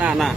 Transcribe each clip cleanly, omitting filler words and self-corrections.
না না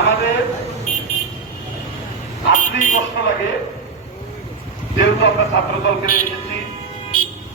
আমাদের আসলেই কষ্ট লাগে, যেহেতু আমরা ছাত্রদলকে এসেছি,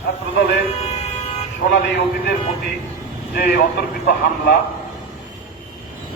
ছাত্রদলের সোনালী অতীতের প্রতি যে অতর্কিত হামলা,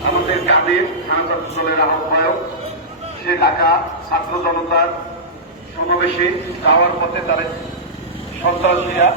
আমাদের কাদের থানা ছাত্রদলের আহ্বায়ক সে ঢাকা ছাত্র জনতার সমাবেশে যাওয়ার পথে তারা সন্ত্রাসীরা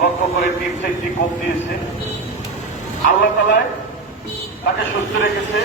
লক্ষ্য করে 3-4টি কোপ দিয়েছে। আল্লাহ তাআলায় তাকে সুস্থ রেখেছে।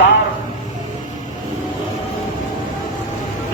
তার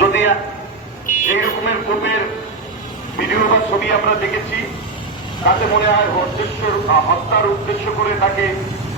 যদি এই রকমের কোপের ভিডিও বা ছবি আমরা দেখেছি, তাতে মনে হয় হত্যার উদ্দেশ্য করে তাকে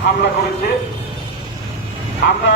হামলা করেছে। আমরা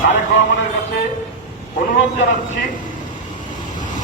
তারেক রহমানের কাছে অনুরোধ জানাচ্ছি,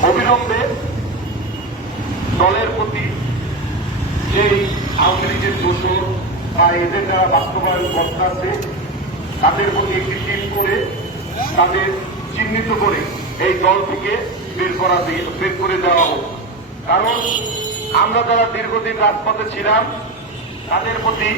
অবিলম্বে দলের প্রতি যেই আওয়ামী লীগের দোষর বা এদের যারা বাস্তবায়ন কর্তা আছে তাদের প্রতি একটি টিম করে তাদের চিহ্নিত করে এই দল থেকে বের করে দেওয়া হোক। কারণ আমরা যারা দীর্ঘদিন রাজপথে ছিলাম তাদের প্রতি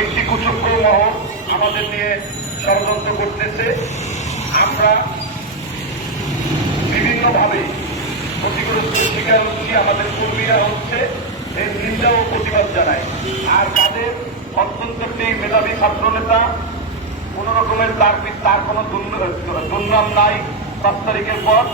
একটি কুচক্র মহল আমাদের নিয়ে ষড়যন্ত্র করতেছে। আমরা বিভিন্নভাবে ক্ষতিগ্রস্তের শিকার হচ্ছি, আমাদের কর্মীরা হচ্ছে, এর নিন্দা ও প্রতিবাদ জানায়। আর কাদের অত্যন্ত একটি মেধাবী ছাত্র নেতা, কোন রকমের তার কোন দুর্নাম নাই। 5 তারিখের পর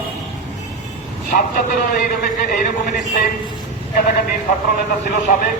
সাজ্জাদেরও এইরকমেরই সেম কাটাকাটি ছাত্র নেতা ছিল সাবেক।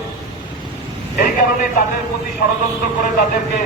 এই কারণে তাদের প্রতি ষড়যন্ত্র করে তাদেরকে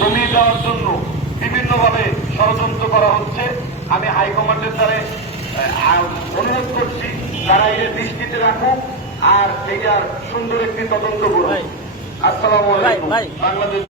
দমিয়ে দেওয়ার জন্য বিভিন্নভাবে ষড়যন্ত্র করা হচ্ছে। আমি হাইকমান্ডের দ্বারা অনুরোধ করছি, তারা এর দৃষ্টিতে রাখুক আর এটার সুন্দর একটি তদন্ত করুন। আসসালামু আলাইকুম। বাংলাদেশ।